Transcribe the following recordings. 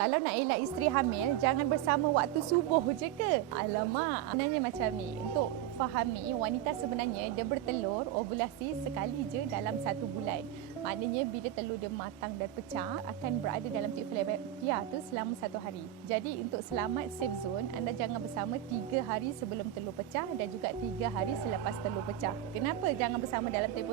Kalau nak elak isteri hamil, jangan bersama waktu subuh je ke? Alamak, sebenarnya macam ni. Untuk fahami, wanita sebenarnya dia bertelur, ovulasi sekali je dalam 1 bulan. Maknanya bila telur dia matang dan pecah, akan berada dalam tube fallopian tu selama 1 hari. Jadi untuk selamat safe zone, anda jangan bersama 3 hari sebelum telur pecah dan juga 3 hari selepas telur pecah. Kenapa jangan bersama dalam tempoh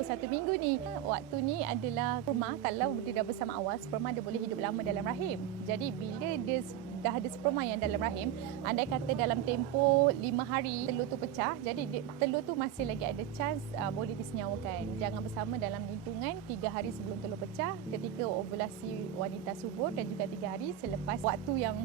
1 minggu ni? Waktu ni adalah sperma, kalau dia dah bersama awal, sperma dia boleh hidup lama dalam rahim. Jadi bila dia dah ada sperma yang dalam rahim, andai kata dalam tempoh 5 hari telur tu pecah, jadi telur tu masih lagi ada chance boleh disenyawakan. Jangan bersama dalam lingkungan 3 hari sebelum telur pecah, ketika ovulasi wanita subur, dan juga 3 hari selepas waktu yang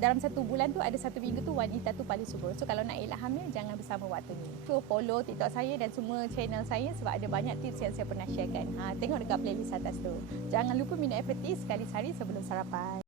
dalam 1 bulan tu ada 1 minggu tu wanita tu paling subur. So kalau nak elak hamil, jangan bersama waktu ni. So follow TikTok saya dan semua channel saya sebab ada banyak tips yang saya pernah sharekan. Tengok dekat playlist atas tu. Jangan lupa minum air putih sekali sehari sebelum sarapan.